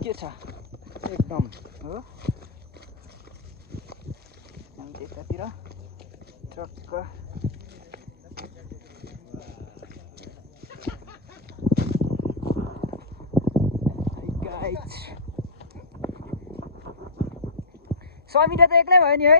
के छ एकदम हो यतातिर चक्क समिता त एक्लै भयो नि है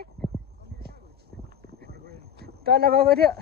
तल गएको थियो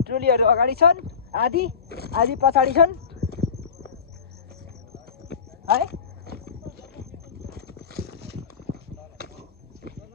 ट्रोलीहरू अगाडि छन् आधी पछाडि छन् है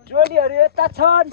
ट्रोलीहरू यता छन्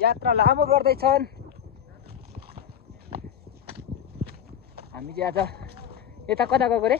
यात्रा लामो गर्दैछन् हामी चाहिँ आज यता कता गएको रे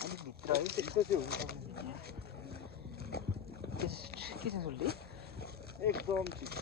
अलिक भित्र है के छ उल्टी एकदम ठिक छ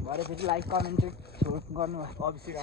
भरे फेरि लाइक कमेन्ट चाहिँ गर्नु अभिषेक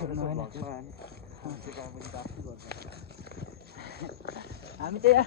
हामी चाहिँ यहाँ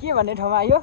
के भन्ने ठाउँमा आयो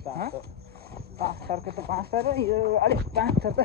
पाँच थरको त पाँच थर यो अलिक पाँच थर त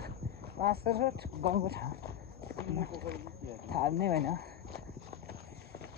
गाउँको ठाउँ थाहा नै भएन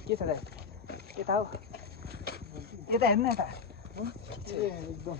के छ दाइ यता हो यता हेर्नु यता एकदम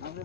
हाम्रो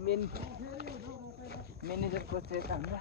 म्यानेजरको चाहिँ यता हुन्छ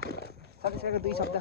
सबै दुई शब्द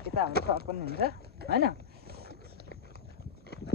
यता हाम्रो अर्पण हुन्छ होइन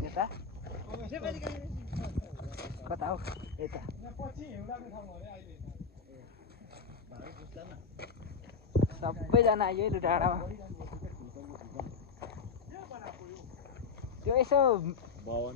यता कता हो यता सबैजना आयो है डाँडामा त्यो यसो भवन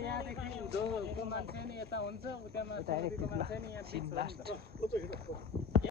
यहाँदेखि